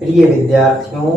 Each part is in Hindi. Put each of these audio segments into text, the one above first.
प्रिय विद्यार्थियों,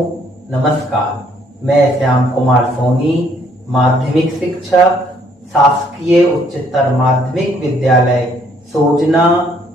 नमस्कार। मैं श्याम कुमार सोनी, माध्यमिक शिक्षक, शासकीय उच्चतर माध्यमिक विद्यालय सोजना,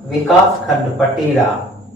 विकास खंड पटेरा,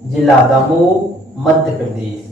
जिला दमोह, मध्य प्रदेश।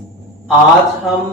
आज हम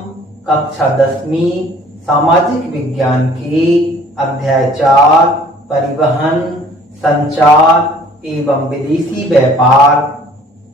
कक्षा 10वीं सामाजिक विज्ञान के अध्याय 4 परिवहन, संचार एवं विदेशी व्यापार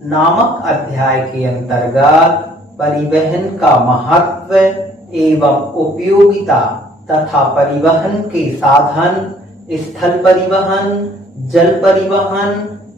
नामक अध्याय के अंतर्गत परिवहन का महत्व एवं उपयोगिता तथा परिवहन के साधन स्थल परिवहन, जल परिवहन,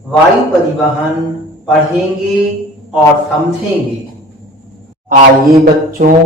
वायु परिवहन पढ़ेंगे और समझेंगे। आइए बच्चों,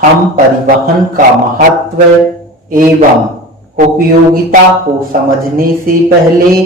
हम परिवहन का महत्व एवं उपयोगिता को समझने से पहले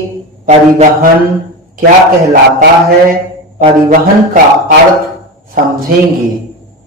परिवहन क्या कहलाता है, परिवहन का अर्थ समझेंगे।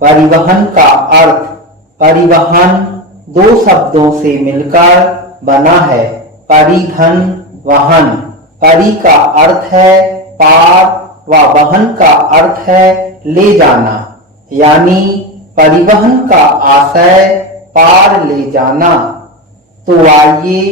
परिवहन का अर्थ परिवहन दो शब्दों से मिलकर बना है। परिधन वहन, परि का अर्थ है पार व वहन का अर्थ है ले जाना, यानी परिवहन का आशय पार ले जाना। तो आइए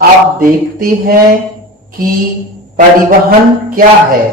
अब देखते हैं कि परिवहन क्या है।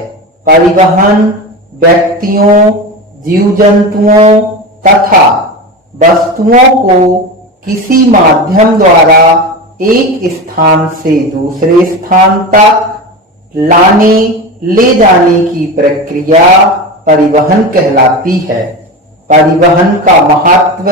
परिवहन व्यक्तियों, जीव जंतुओं तथा वस्तुओं को किसी माध्यम द्वारा एक स्थान से दूसरे स्थान तक लाने ले जाने की प्रक्रिया परिवहन कहलाती है। परिवहन का महत्व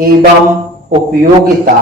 एवं उपयोगिता।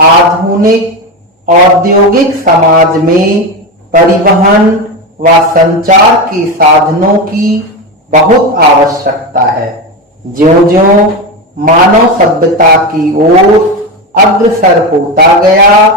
आधुनिक औद्योगिक समाज में परिवहन व संचार के साधनों की बहुत आवश्यकता है। ज्यों-ज्यों मानव सभ्यता की ओर अग्रसर होता गया,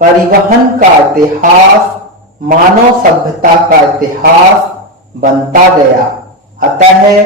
परिवहन का इतिहास मानव सभ्यता का इतिहास बनता गया। अतः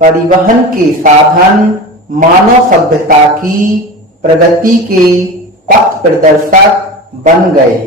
परिवहन के साधन मानव सभ्यता की प्रगति के पथ प्रदर्शक बन गए।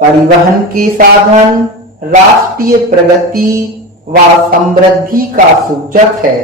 परिवहन के साधन राष्ट्रीय प्रगति व समृद्धि का सूचक है,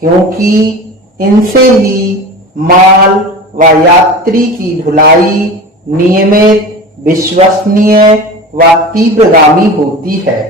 क्योंकि इनसे ही माल व यात्री की ढुलाई नियमित, विश्वसनीय व तीव्रगामी होती है।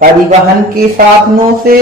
परिवहन के साधनों से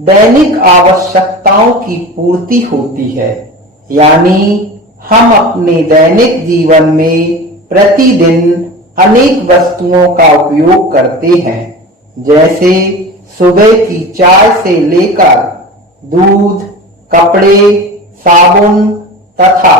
दैनिक आवश्यकताओं की पूर्ति होती है, यानी हम अपने दैनिक जीवन में प्रतिदिन अनेक वस्तुओं का उपयोग करते हैं, जैसे सुबह की चाय से लेकर दूध, कपड़े, साबुन तथा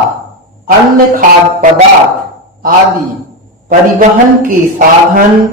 अन्य खाद्य पदार्थ आदि। परिवहन के साधन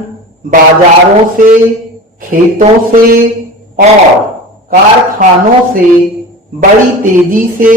बाजारों से, खेतों से और कारखानों से बड़ी तेजी से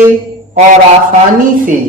और आसानी से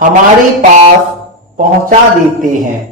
हमारे पास पहुंचा देते हैं।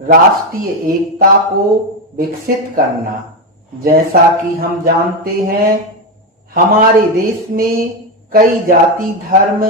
राष्ट्रीय एकता को विकसित करना। जैसा कि हम जानते हैं, हमारे देश में कई जाति, धर्म,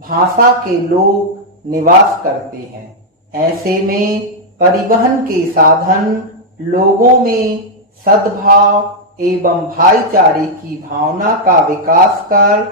भाषा के लोग निवास करते हैं। ऐसे में परिवहन के साधन लोगों में सद्भाव एवं भाईचारे की भावना का विकास कर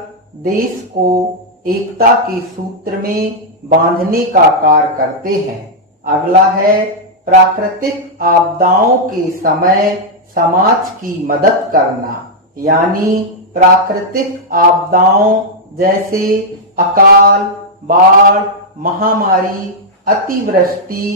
देश को एकता के सूत्र में बांधने का कार्य करते हैं। अगला है प्राकृतिक आपदाओं के समय समाज की मदद करना, यानी प्राकृतिक आपदाओं जैसे अकाल, बाढ़, महामारी, अतिवृष्टि,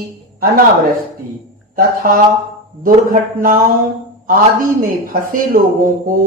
अनावृष्टि तथा दुर्घटनाओं आदि में फंसे लोगों को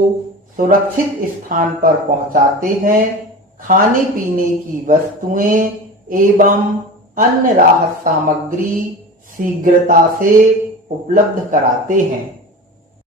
सुरक्षित स्थान पर पहुंचाते हैं, खाने पीने की वस्तुएं एवं अन्य राहत सामग्री शीघ्रता से उपलब्ध कराते हैं।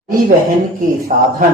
परिवहन के साधन।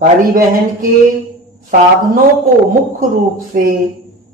परिवहन के साधनों को मुख्य रूप से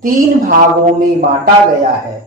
3 भागों में बांटा गया है,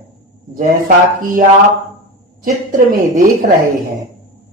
जैसा कि आप चित्र में देख रहे हैं।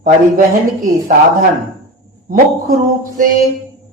परिवहन के साधन मुख्य रूप से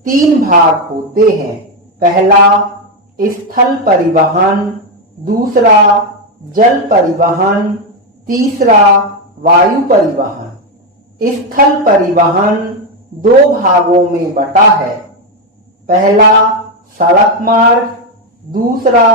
3 भाग होते हैं। पहला स्थल परिवहन, दूसरा जल परिवहन, तीसरा वायु परिवहन। स्थल परिवहन 2 भागों में बटा है। पहला सड़क मार्ग, दूसरा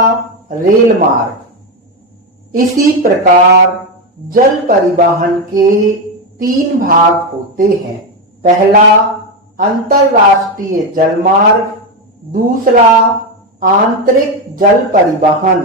रेल मार्ग। इसी प्रकार जल परिवहन के 3 भाग होते हैं। पहला अंतर्राष्ट्रीय जल मार्ग, दूसरा आंतरिक जल परिवहन,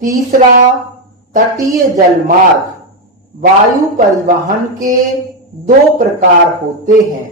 तीसरा तटीय जल मार्ग। वायु परिवहन के 2 प्रकार होते हैं,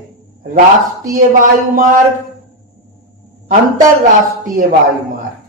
राष्ट्रीय वायु मार्ग, अंतर्राष्ट्रीय वायु मार्ग।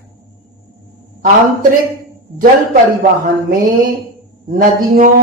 आंतरिक जल परिवहन में नदियों,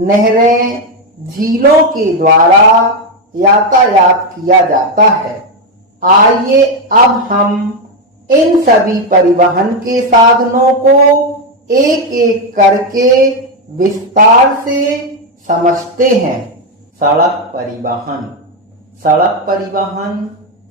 नहरें, झीलों के द्वारा यातायात किया जाता है। आइए अब हम इन सभी परिवहन के साधनों को एक एक करके विस्तार से समझते हैं। सड़क परिवहन। सड़क परिवहन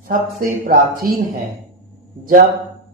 सबसे प्राचीन है। जब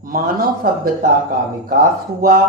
मानव सभ्यता का विकास हुआ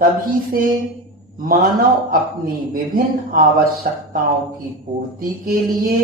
तभी से मानव अपनी विभिन्न आवश्यकताओं की पूर्ति के लिए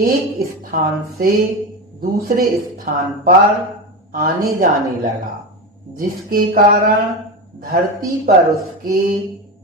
एक स्थान से दूसरे स्थान पर आने जाने लगा, जिसके कारण धरती पर उसके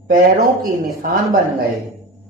पैरों के निशान बन गए।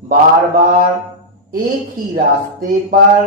बार बार एक ही रास्ते पर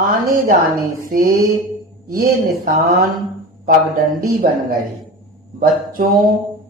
आने जाने से ये निशान पगडंडी बन गए। बच्चों,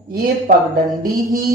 ये पगडंडी ही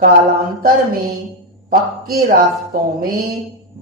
कालांतर में पक्के रास्तों में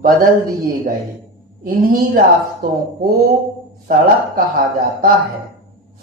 बदल दिए गए। इन्हीं रास्तों को सड़क कहा जाता है।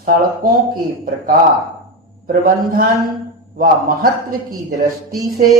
सड़कों के प्रकार, प्रबंधन व महत्व की दृष्टि से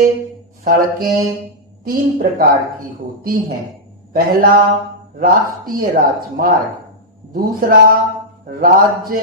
सड़कें 3 प्रकार की होती हैं। पहला राष्ट्रीय राजमार्ग, दूसरा राज्य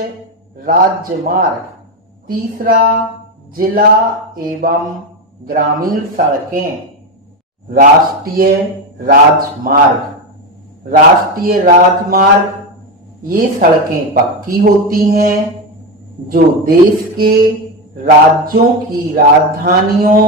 राजमार्ग, तीसरा जिला एवं ग्रामीण सड़कें। राष्ट्रीय राजमार्ग। राष्ट्रीय राजमार्ग ये सड़कें पक्की होती हैं जो देश के राज्यों की राजधानियों,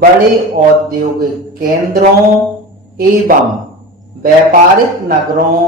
बड़े औद्योगिक केंद्रों एवं व्यापारिक नगरों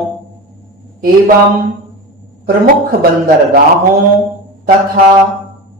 एवं प्रमुख बंदरगाहों तथा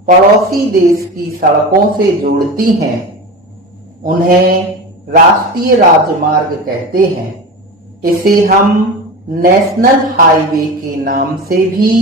पड़ोसी देश की सड़कों से जोड़ती हैं। उन्हें राष्ट्रीय राजमार्ग कहते हैं। इसे हम नेशनल हाईवे के नाम से भी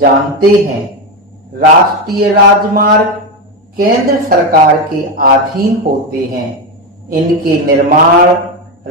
जानते हैं। राष्ट्रीय राजमार्ग केंद्र सरकार के अधीन होते हैं। इनके निर्माण,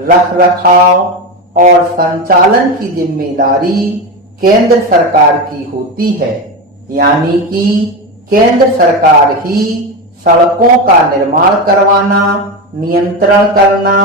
रखरखाव और संचालन की जिम्मेदारी केंद्र सरकार की होती है। यानी कि केंद्र सरकार ही सड़कों का निर्माण करवाना, नियंत्रण करना,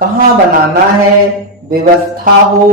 कहाँ बनाना है, व्यवस्था हो,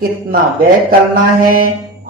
कितना व्यय करना है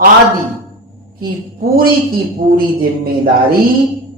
आदि की पूरी जिम्मेदारी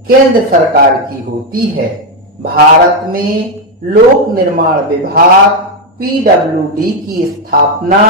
केंद्र सरकार की होती है। भारत में लोक निर्माण विभाग PWD की स्थापना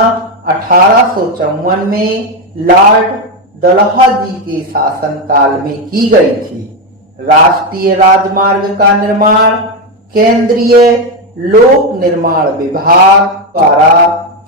1854 में लॉर्ड डलहौजी के शासनकाल में की गई थी। राष्ट्रीय राजमार्ग का निर्माण केंद्रीय लोक निर्माण विभाग द्वारा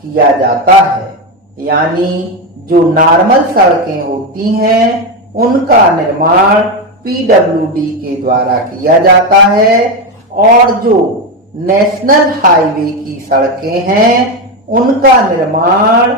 किया जाता है। यानी जो नॉर्मल सड़कें होती हैं उनका निर्माण PWD के द्वारा किया जाता है और जो नेशनल हाईवे की सड़कें हैं उनका निर्माण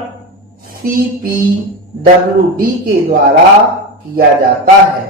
CPWD के द्वारा किया जाता है।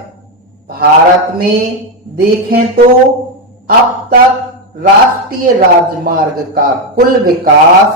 भारत में देखें तो अब तक राष्ट्रीय राजमार्ग का कुल विकास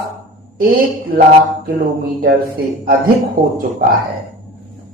1 लाख किलोमीटर से अधिक हो चुका है।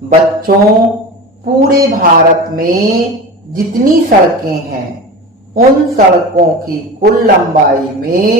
बच्चों, पूरे भारत में जितनी सड़कें हैं उन सड़कों की कुल लंबाई में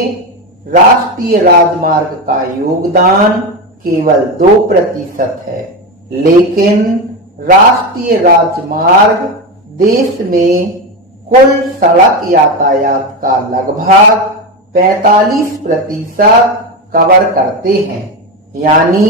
राष्ट्रीय राजमार्ग का योगदान केवल 2% है। लेकिन राष्ट्रीय राजमार्ग देश में कुल सड़क यातायात का लगभग 45% कवर करते हैं। यानी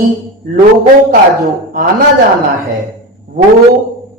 लोगों का जो आना जाना है वो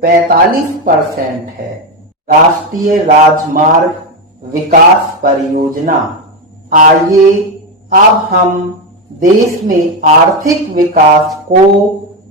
45% है। राष्ट्रीय राजमार्ग विकास परियोजना। आइए अब हम देश में आर्थिक विकास को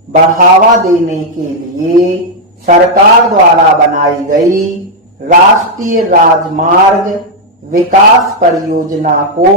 बढ़ावा देने के लिए सरकार द्वारा बनाई गई राष्ट्रीय राजमार्ग विकास परियोजना को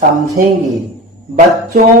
समझेंगे। बच्चों,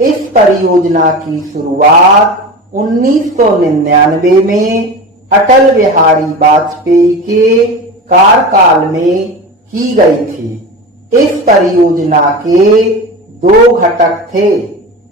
इस परियोजना की शुरुआत 1999 में अटल बिहारी वाजपेयी के कार्यकाल में की गई थी। इस परियोजना के 2 घटक थे।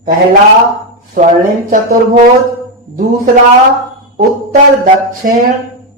पहला स्वर्णिम चतुर्भुज, दूसरा उत्तर दक्षिण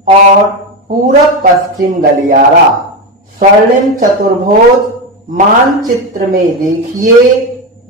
और पूरब पश्चिम गलियारा। स्वर्णिम चतुर्भुज मानचित्र में देखिए,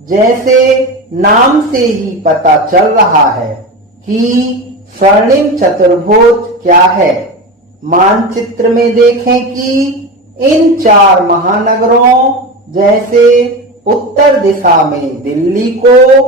जैसे नाम से ही पता चल रहा है कि स्वर्णिम चतुर्भुज क्या है। मानचित्र में देखें कि इन 4 महानगरों जैसे उत्तर दिशा में दिल्ली को,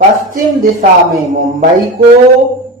पश्चिम दिशा में मुंबई को,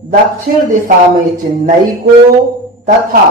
दक्षिण दिशा में चेन्नई को तथा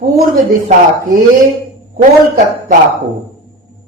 पूर्व दिशा के कोलकाता को,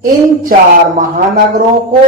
इन 4 महानगरों को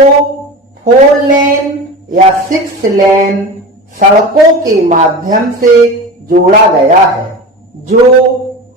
4 लेन या 6 लेन सड़कों के माध्यम से जोड़ा गया है, जो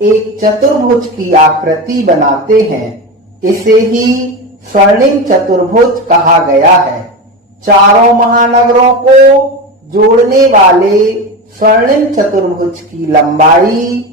एक चतुर्भुज की आकृति बनाते हैं। इसे ही स्वर्णिम चतुर्भुज कहा गया है। चारों महानगरों को जोड़ने वाले स्वर्णिम चतुर्भुज की लंबाई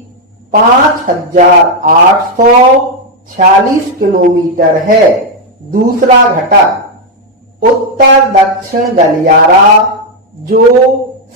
5846 किलोमीटर है। दूसरा घटक उत्तर दक्षिण गलियारा, जो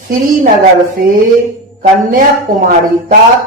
श्रीनगर से कन्याकुमारी तक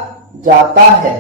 जाता है।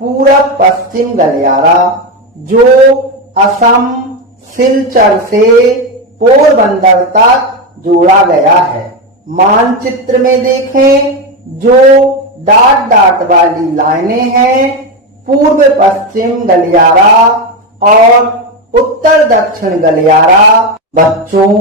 पूरब पश्चिम गलियारा, जो असम सिलचर से पोरबंदर तक जोड़ा गया है। मानचित्र में देखें, जो डॉट डॉट वाली लाइनें हैं, पूर्व पश्चिम गलियारा और उत्तर दक्षिण गलियारा। बच्चों,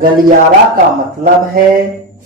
गलियारा का मतलब है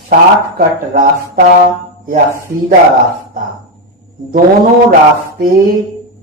शॉर्टकट रास्ता या सीधा रास्ता। दोनों रास्ते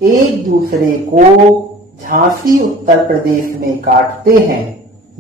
एक दूसरे को झांसी उत्तर प्रदेश में काटते हैं।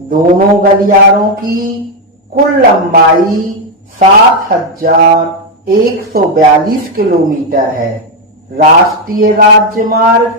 दोनों गलियारों की कुल लंबाई 7142 किलोमीटर है। राष्ट्रीय राजमार्ग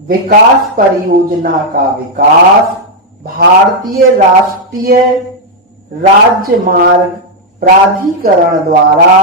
विकास परियोजना का विकास भारतीय राष्ट्रीय राजमार्ग प्राधिकरण द्वारा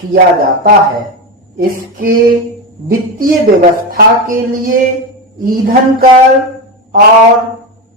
किया जाता है। इसके वित्तीय व्यवस्था के लिए ईंधन कर और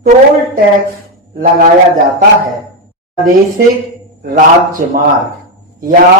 टोल टैक्स लगाया जाता है। प्रादेशिक राजमार्ग या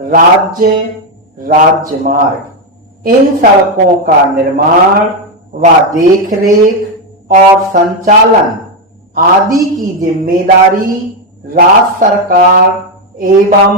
राज्य राजमार्ग, इन सड़कों का निर्माण व देखरेख और संचालन आदि की जिम्मेदारी राज्य सरकार एवं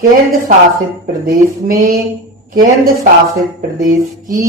केंद्र शासित प्रदेश में केंद्र शासित प्रदेश की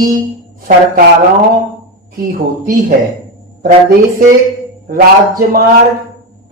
सरकारों की होती है। प्रादेशिक राजमार्ग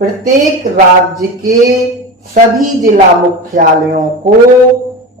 प्रत्येक राज्य के सभी जिला मुख्यालयों को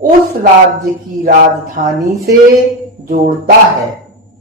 उस राज्य की राजधानी से जोड़ता है।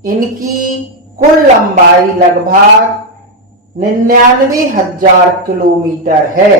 इनकी कुल लंबाई लगभग 99,000 किलोमीटर है।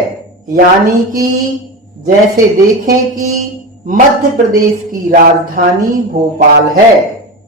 यानी कि जैसे देखें कि मध्य प्रदेश की राजधानी भोपाल है।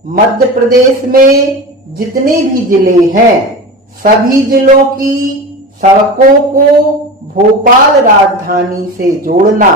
मध्य प्रदेश में जितने भी जिले हैं, सभी जिलों की सड़कों को भोपाल राजधानी से जोड़ना।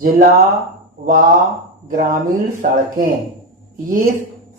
जिला व ग्रामीण सड़कें, ये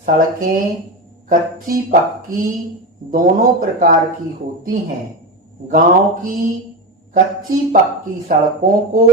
सड़कें कच्ची पक्की दोनों प्रकार की होती हैं। गांव की कच्ची पक्की सड़कों को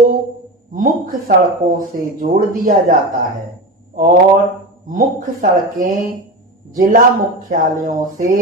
मुख्य सड़कों से जोड़ दिया जाता है और मुख्य सड़कें जिला मुख्यालयों से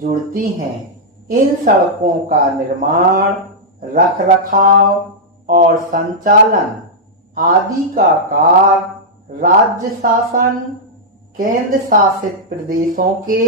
जुड़ती हैं। इन सड़कों का निर्माण, रखरखाव और संचालन आदि का कार्य राज्य शासन केंद्र शासित प्रदेशों के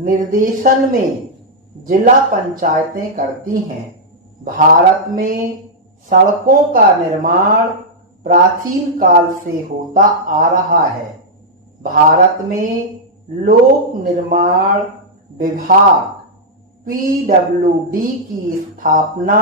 निर्देशन में जिला पंचायतें करती हैं। भारत में सड़कों का निर्माण प्राचीन काल से होता आ रहा है। भारत में लोक निर्माण विभाग पीडब्ल्यूडी की स्थापना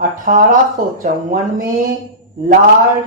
1854 में लॉर्ड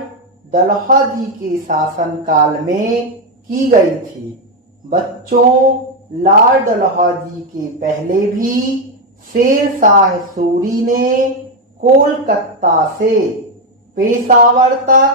डलहौजी के शासनकाल में की गई थी। बच्चों, लॉर्ड डलहौजी के पहले भी शेरशाह सूरी ने कोलकाता से पेशावर तक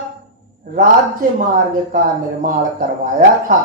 राज्य मार्ग का निर्माण करवाया था,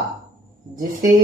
जिसे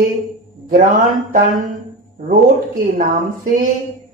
ग्रैंड ट्रंक रोड के नाम से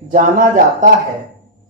जाना जाता है।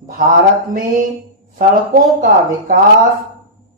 भारत में सड़कों का विकास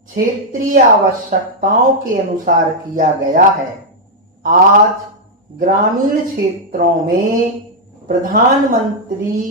क्षेत्रीय आवश्यकताओं के अनुसार किया गया है। आज ग्रामीण क्षेत्रों में प्रधानमंत्री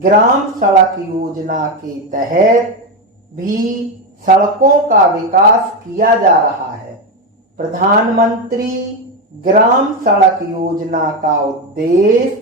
ग्राम सड़क योजना के तहत भी सड़कों का विकास किया जा रहा है। प्रधानमंत्री ग्राम सड़क योजना का उद्देश्य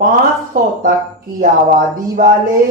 500 तक की आबादी वाले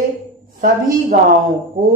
सभी गांवों को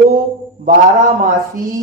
12मासी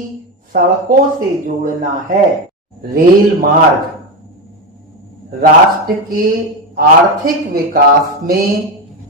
सड़कों से जोड़ना है। रेल मार्ग राष्ट्र के आर्थिक विकास में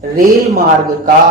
रेल मार्ग का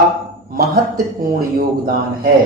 महत्वपूर्ण योगदान है।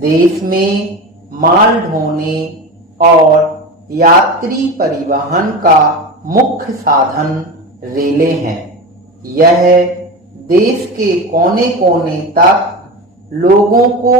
देश में माल ढोने और यात्री परिवहन का मुख्य साधन रेलें हैं। यह देश के कोने कोने तक लोगों को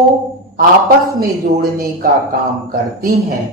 आपस में जोड़ने का काम करती हैं।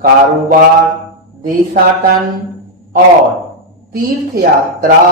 कारोबार, देशाटन और तीर्थ यात्रा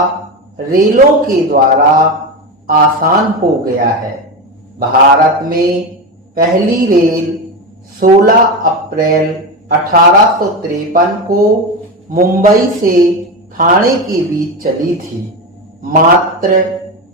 रेलों के द्वारा आसान हो गया है। भारत में पहली रेल 16 अप्रैल 1853 को मुंबई से ठाणे के बीच चली थी। मात्र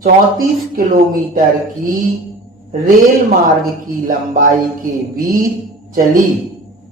34 किलोमीटर की रेल मार्ग की लंबाई के बीच चली,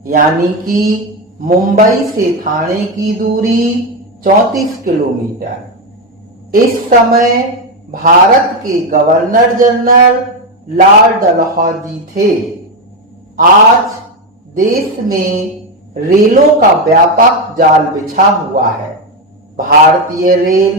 यानी कि मुंबई से ठाणे की दूरी 34 किलोमीटर। इस समय भारत के गवर्नर जनरल लॉर्ड डलहौजी थे। आज देश में रेलों का व्यापक जाल बिछा हुआ है। भारतीय रेल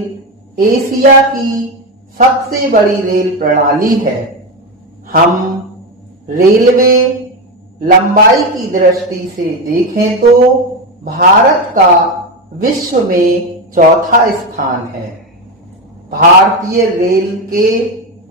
एशिया की सबसे बड़ी रेल प्रणाली है। हम रेलवे लंबाई की दृष्टि से देखें तो भारत का विश्व में चौथा स्थान है। भारतीय रेल के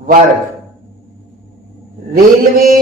वर्ग रेलवे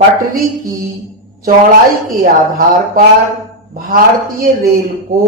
पटरी की चौड़ाई के आधार पर भारतीय रेल को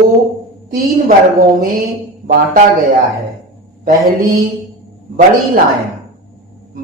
3 वर्गों में बांटा गया है। पहली, बड़ी लाइन।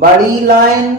बड़ी लाइन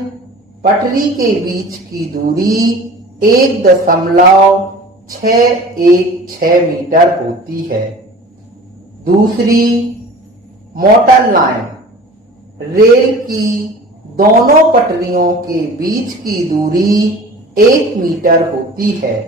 पटरी के बीच की दूरी 1.616 मीटर होती है। दूसरी, मोटर लाइन। रेल की दोनों पटरियों के बीच की दूरी 1 मीटर होती है।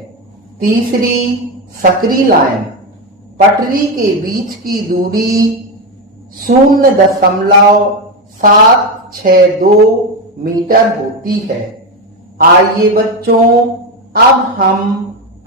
तीसरी, सकरी लाइन। पटरी के बीच की दूरी 0.762 मीटर होती है। आइए बच्चों, अब हम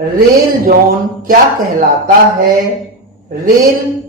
रेल जोन क्या कहलाता है, रेल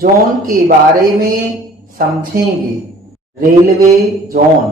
जोन के बारे में समझेंगे। Railway zone.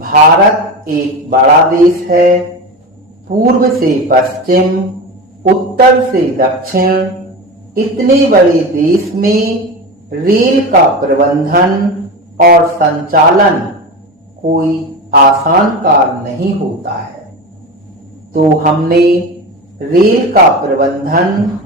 भारत एक बड़ा देश है। पूर्व से पश्चिम, उत्तर से दक्षिण, इतने बड़े देश में रेल का प्रबंधन और संचालन कोई आसान कार्य नहीं होता है। तो हमने रेल का प्रबंधन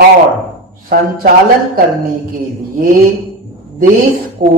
और संचालन करने के लिए देश को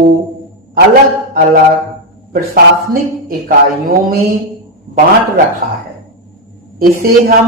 अलग अलग प्रशासनिक इकाइयों में बांट रखा है। इसे हम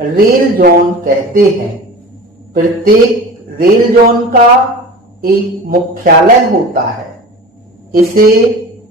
रेल जोन कहते हैं। प्रत्येक रेल जोन का एक मुख्यालय होता है। इसे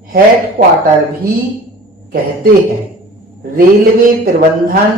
हेडक्वार्टर भी कहते हैं। रेलवे प्रबंधन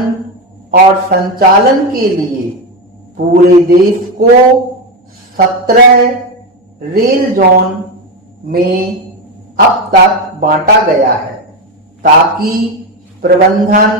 और संचालन के लिए पूरे देश को 17 रेल जोन में अब तक बांटा गया है, ताकि प्रबंधन,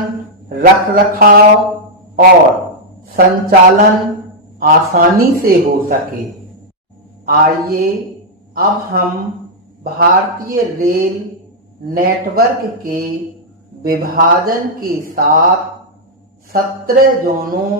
रखरखाव और संचालन आसानी से हो सके। आइए अब हम भारतीय रेल नेटवर्क के विभाजन के साथ 17 जोनों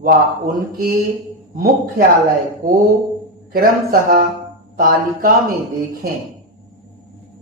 व उनके मुख्यालय को क्रमशः तालिका में देखें।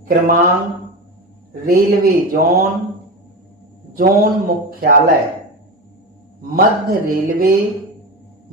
क्रमांक: रेलवे जोन, जोन मुख्यालय: मध्य रेलवे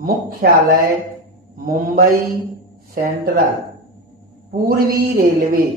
मुख्यालय मुंबई सेंट्रल। पूर्वी रेलवे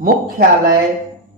मुख्यालय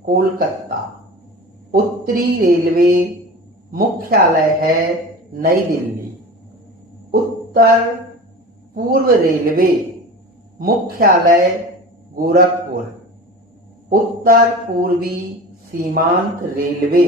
कोलकाता। उत्तरी रेलवे मुख्यालय है नई दिल्ली। उत्तर पूर्व रेलवे मुख्यालय गोरखपुर। उत्तर पूर्वी सीमांत रेलवे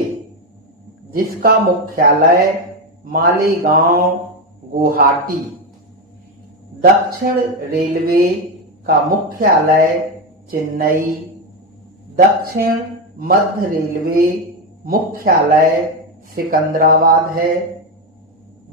जिसका मुख्यालय मालेगांव गुवाहाटी। दक्षिण रेलवे का मुख्यालय चेन्नई। दक्षिण मध्य रेलवे मुख्यालय सिकंदराबाद है।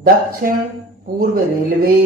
दक्षिण पूर्व रेलवे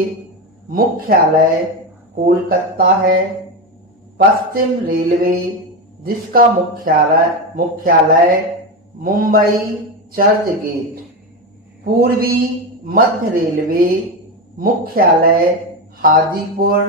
मुख्यालय कोलकाता है। पश्चिम रेलवे जिसका मुख्यालय मुंबई चर्च गेट। पूर्वी मध्य रेलवे मुख्यालय हाजीपुर।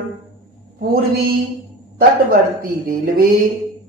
पूर्वी तटवर्ती रेलवे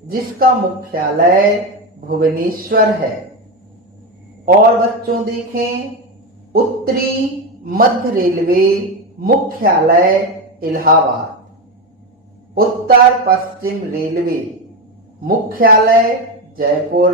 जिसका मुख्यालय भुवनेश्वर है। और बच्चों देखें, उत्तरी मध्य रेलवे मुख्यालय इलाहाबाद। उत्तर पश्चिम रेलवे मुख्यालय जयपुर।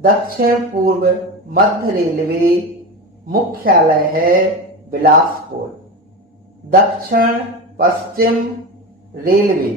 दक्षिण पूर्व मध्य रेलवे मुख्यालय है बिलासपुर। दक्षिण पश्चिम रेलवे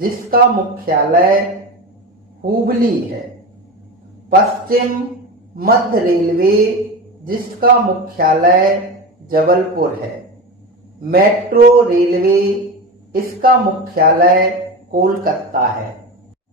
जिसका मुख्यालय हुबली है। पश्चिम मध्य रेलवे जिसका मुख्यालय जबलपुर है। मेट्रो रेलवे इसका मुख्यालय कोलकाता है।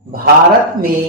भारत में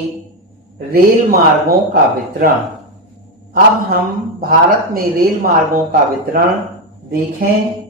रेल मार्गों का वितरण। अब हम भारत में रेल मार्गों का वितरण देखें।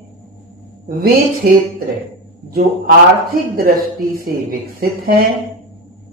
वे क्षेत्र जो आर्थिक दृष्टि से विकसित हैं,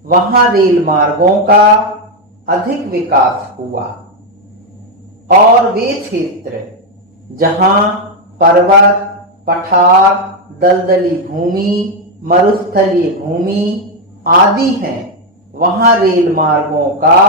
वहां रेल मार्गों का अधिक विकास हुआ। और वे क्षेत्र जहां पर्वत, पठार, दलदली भूमि, मरुस्थलीय भूमि आदि हैं, वहां रेल मार्गों का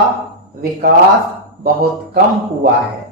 विकास बहुत कम हुआ है।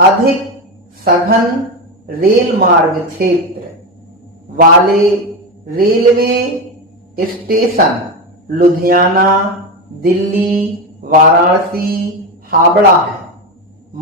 अधिक सघन रेल मार्ग क्षेत्र वाले रेलवे स्टेशन लुधियाना, दिल्ली, वाराणसी, हावड़ा है।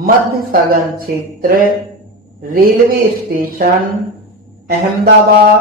मध्य सघन क्षेत्र रेलवे स्टेशन अहमदाबाद,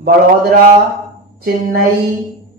बड़ौदरा, चेन्नई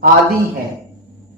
आदि हैं।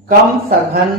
कम सघन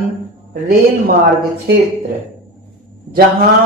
रेल मार्ग क्षेत्र जहां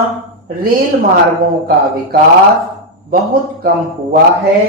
रेल मार्गों का विकास बहुत कम हुआ है,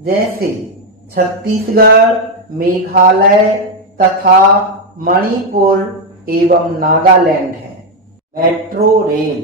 जैसे छत्तीसगढ़, मेघालय तथा मणिपुर एवं नागालैंड है। मेट्रो रेल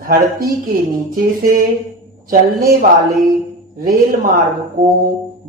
धरती के नीचे से चलने वाले रेल मार्ग को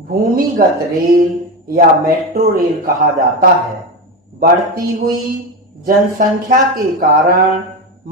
भूमिगत रेल या मेट्रो रेल कहा जाता है। बढ़ती हुई जनसंख्या के कारण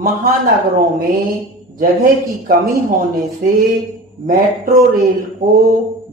महानगरों में जगह की कमी होने से मेट्रो रेल को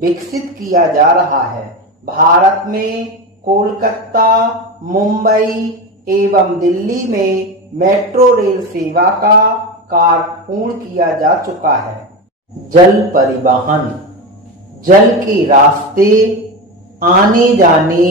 विकसित किया जा रहा है। भारत में कोलकाता, मुंबई एवं दिल्ली में मेट्रो रेल सेवा का कार्य पूर्ण किया जा चुका है। जल परिवहन, जल के रास्ते आने जाने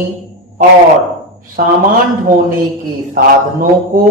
और सामान ढोने के साधनों को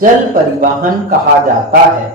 जल परिवहन कहा जाता है।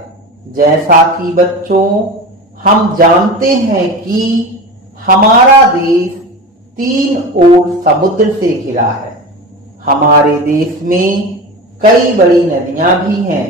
जैसा कि बच्चों हम जानते हैं कि हमारा देश 3 ओर समुद्र से घिरा है। हमारे देश में कई बड़ी नदियां भी हैं,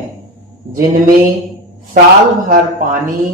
जिनमें साल भर पानी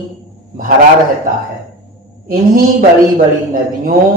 भरा रहता है। इन्हीं बड़ी बड़ी नदियों,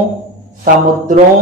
समुद्रों,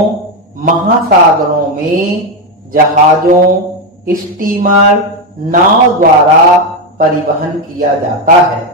महासागरों में जहाजों, स्टीमर, नाव द्वारा परिवहन किया जाता है।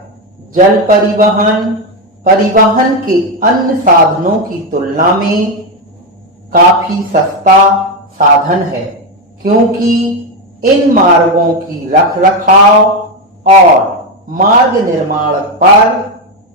जल परिवहन परिवहन के अन्य साधनों की तुलना में काफी सस्ता साधन है, क्योंकि इन मार्गों की रखरखाव और मार्ग निर्माण पर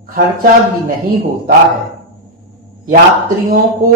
खर्चा भी नहीं होता है। यात्रियों को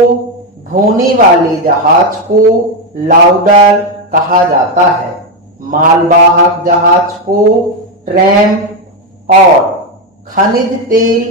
ढोने वाले जहाज को लाउडर कहा जाता है, मालवाहक जहाज को ट्रैम और खनिज तेल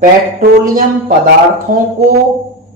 पेट्रोलियम पदार्थों को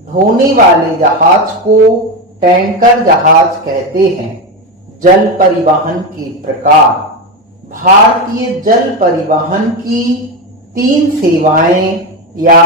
ढोने वाले जहाज को टैंकर जहाज कहते हैं। जल परिवहन के प्रकार। भारतीय जल परिवहन की 3 सेवाएं या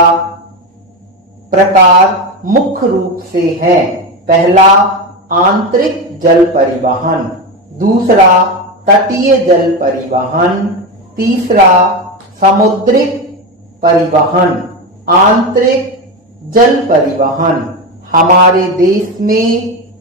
प्रकार मुख्य रूप से हैं। पहला, आंतरिक जल परिवहन। दूसरा, तटीय जल परिवहन। तीसरा, समुद्रिक परिवहन। आंतरिक जल परिवहन हमारे देश में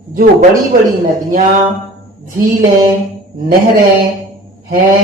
जो बड़ी बड़ी नदियां, झीलें, नहरें हैं,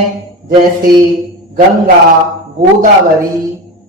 जैसे गंगा, गोदावरी,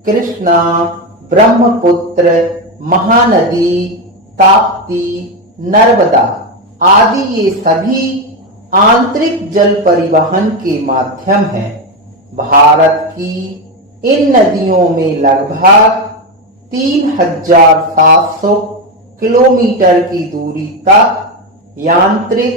कृष्णा, ब्रह्मपुत्र, महानदी, ताप्ती, नर्मदा आदि, ये सभी आंतरिक जल परिवहन के माध्यम हैं। भारत की इन नदियों में लगभग 3700 किलोमीटर की दूरी तक यांत्रिक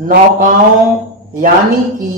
नौकाओं यानी कि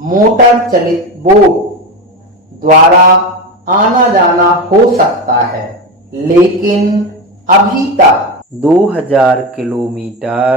मोटर चलित बोट द्वारा आना जाना हो सकता है, लेकिन अभी तक 2000 किलोमीटर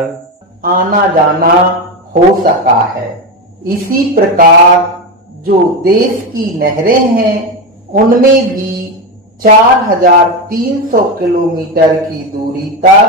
आना जाना हो सका है। इसी प्रकार जो देश की नहरें हैं, उनमें भी 4300 किलोमीटर की दूरी तक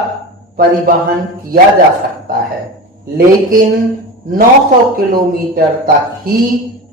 परिवहन किया जा सकता है, लेकिन 900 किलोमीटर तक ही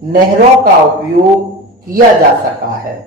नहरों का उपयोग किया जा सका है।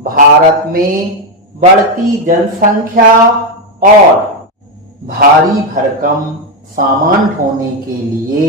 भारत में बढ़ती जनसंख्या और भारी भरकम सामान ढोने के लिए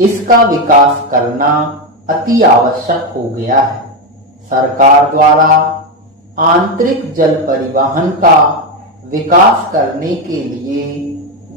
इसका विकास करना अति आवश्यक हो गया है। सरकार द्वारा आंतरिक जल परिवहन का विकास करने के लिए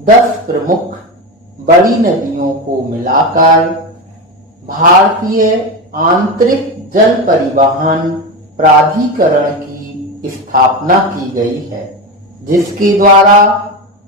10 प्रमुख बड़ी नदियों को मिलाकर भारतीय आंतरिक जल परिवहन प्राधिकरण की स्थापना की गई है, जिसके द्वारा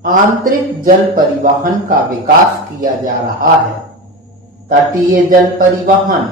आंतरिक जल परिवहन का विकास किया जा रहा है। तटीय जल परिवहन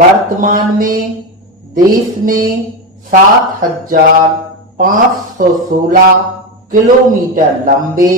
वर्तमान में देश में 7516 किलोमीटर लंबे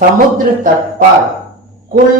समुद्र तट पर कुल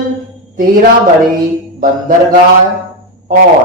13 बड़े बंदरगाह और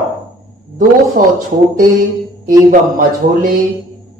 200 छोटे एवं मझोले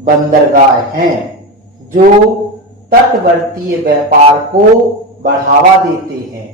बंदरगाह हैं, जो तटवर्तीय व्यापार को बढ़ावा देते हैं।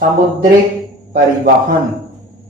समुद्रिक परिवहन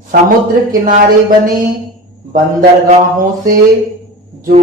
समुद्र किनारे बने बंदरगाहों से जो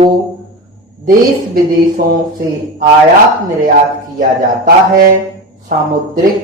देश विदेशों से आयात निर्यात किया जाता है, सामुद्रिक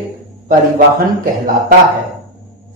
परिवहन कहलाता है।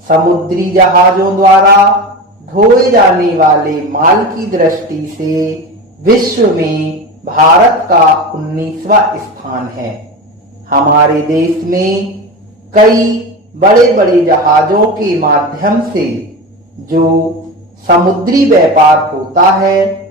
समुद्री जहाजों द्वारा ढोए जाने वाले माल की दृष्टि से विश्व में भारत का 19वां स्थान है। हमारे देश में कई बड़े बड़े जहाजों के माध्यम से जो समुद्री व्यापार होता है,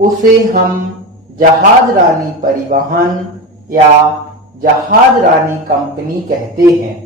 उसे हम जहाज रानी परिवहन या जहाज रानी कंपनी कहते हैं।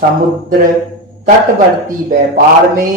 समुद्र तटवर्ती व्यापार में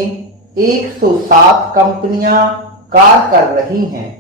107 कंपनियां कार्य कर रही हैं।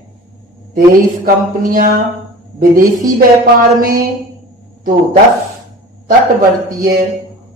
23 कंपनियां विदेशी व्यापार में तो 10 तटवर्तीय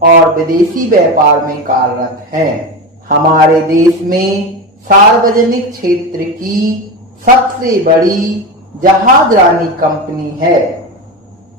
और विदेशी व्यापार में कार्यरत हैं। हमारे देश में सार्वजनिक क्षेत्र की सबसे बड़ी जहाज रानी कंपनी है,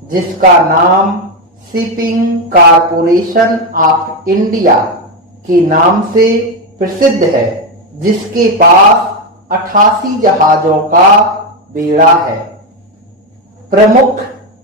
जिसका नाम शिपिंग कॉरपोरेशन ऑफ इंडिया के नाम से प्रसिद्ध है, जिसके पास 88 जहाजों का बेड़ा है। प्रमुख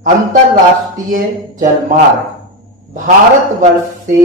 अंतरराष्ट्रीय जलमार्ग भारतवर्ष से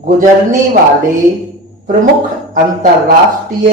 गुजरने वाले प्रमुख अंतरराष्ट्रीय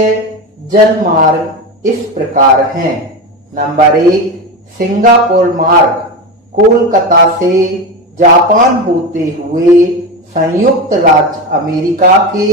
जलमार्ग इस प्रकार हैं। नंबर 1 सिंगापुर मार्ग कोलकाता से जापान होते हुए संयुक्त राज्य अमेरिका के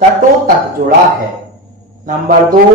तटों तक जुड़ा है। नंबर 2,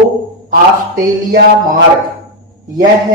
ऑस्ट्रेलिया मार्ग। यह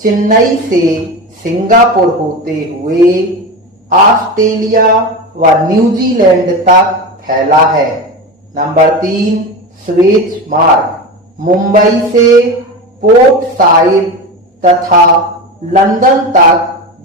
चेन्नई से सिंगापुर होते हुए ऑस्ट्रेलिया व न्यूजीलैंड तक फैला है। नंबर 3, स्वेज मार्ग मुंबई से पोर्ट साइड तथा लंदन तक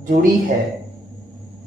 जुड़ी है।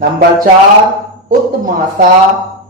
नंबर 4, उत्तमासा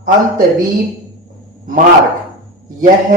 अंतर्द्वीप मार्ग। यह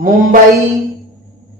मुंबई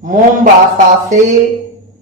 मोम्बासा से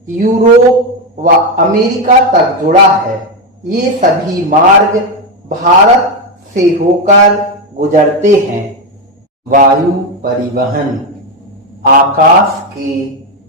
यूरोप व अमेरिका तक जुड़ा है। ये सभी मार्ग भारत से होकर गुजरते हैं। वायु परिवहन। आकाश के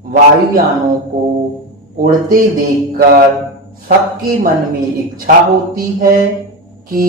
वायुयानों को उड़ते देखकर सबके मन में इच्छा होती है कि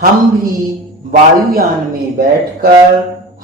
हम भी वायुयान में बैठकर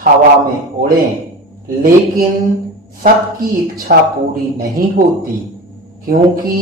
हवा में उड़ें, लेकिन सबकी इच्छा पूरी नहीं होती क्योंकि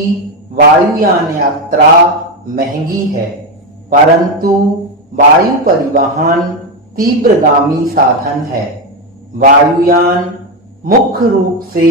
वायुयान यात्रा महंगी है। परंतु वायु परिवहन तीव्रगामी साधन है। वायुयान मुख्य रूप से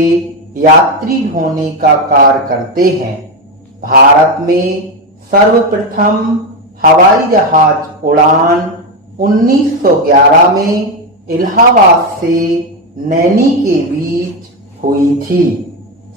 यात्री ढोने का कार्य करते हैं। भारत में सर्वप्रथम हवाई जहाज उड़ान 1911 में इलाहाबाद से नैनी के बीच हुई थी।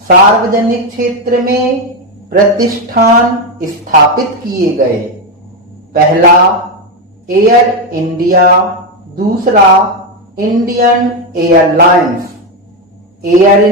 सार्वजनिक क्षेत्र में प्रतिष्ठान स्थापित किए गए। पहला एयर इंडिया, दूसरा इंडियन एयरलाइंस। एयर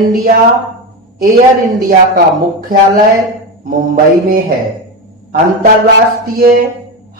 इंडिया का मुख्यालय मुंबई में है। अंतर्राष्ट्रीय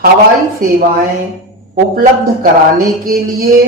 हवाई सेवाएं उपलब्ध कराने के लिए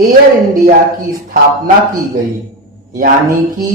एयर इंडिया की स्थापना की गई, यानी कि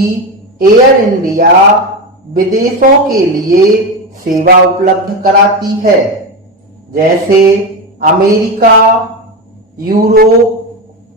एयर इंडिया विदेशों के लिए सेवा उपलब्ध कराती है, जैसे अमेरिका, यूरोप,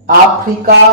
अफ्रीका,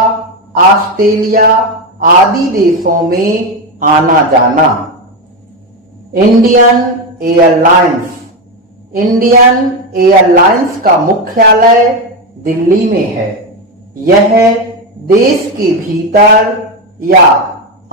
ऑस्ट्रेलिया आदि देशों में आना जाना। इंडियन एयरलाइंस का मुख्यालय दिल्ली में है। यह देश के भीतर या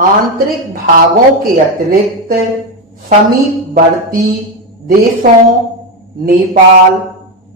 आंतरिक भागों के अतिरिक्त समीपवर्ती देशों नेपाल,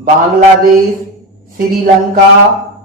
बांग्लादेश, श्रीलंका,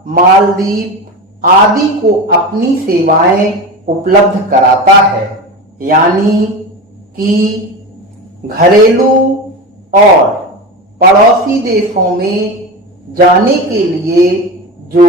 मालदीव आदि को अपनी सेवाएं उपलब्ध कराता है, यानी कि घरेलू और पड़ोसी देशों में जाने के लिए जो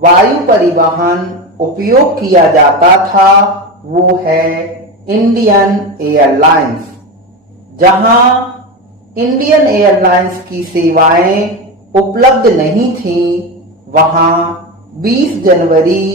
वायु परिवहन उपयोग किया जाता था वो है इंडियन एयरलाइंस। जहां इंडियन एयरलाइंस की सेवाएं उपलब्ध नहीं थीं, वहां 20 जनवरी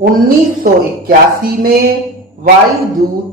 1981 में वायुदूत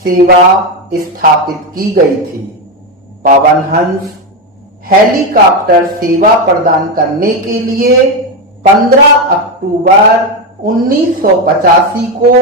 सेवा स्थापित की गई थी। पवन हंस हेलीकॉप्टर सेवा प्रदान करने के लिए 15 अक्टूबर 1985 को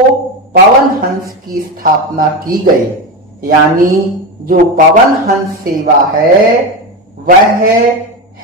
पवन हंस की स्थापना की गई, यानी जो पवन हंस सेवा है वह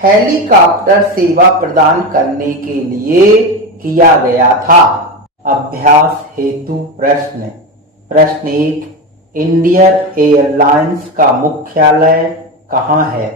हेलीकॉप्टर सेवा प्रदान करने के लिए किया गया था। अभ्यास हेतु प्रश्न। प्रश्न 1, इंडियन एयरलाइंस का मुख्यालय कहाँ है?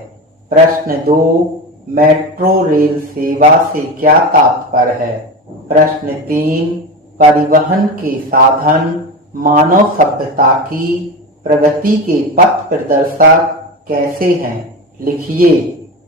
प्रश्न 2, मेट्रो रेल सेवा से क्या तात्पर्य है? प्रश्न 3, परिवहन के साधन मानव सभ्यता की प्रगति के पथ प्रदर्शक कैसे हैं? लिखिए।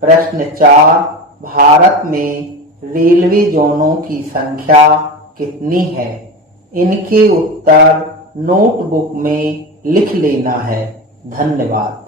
प्रश्न 4, भारत में रेलवे जोनों की संख्या कितनी है? इनके उत्तर नोटबुक में लिख लेना है। धन्यवाद।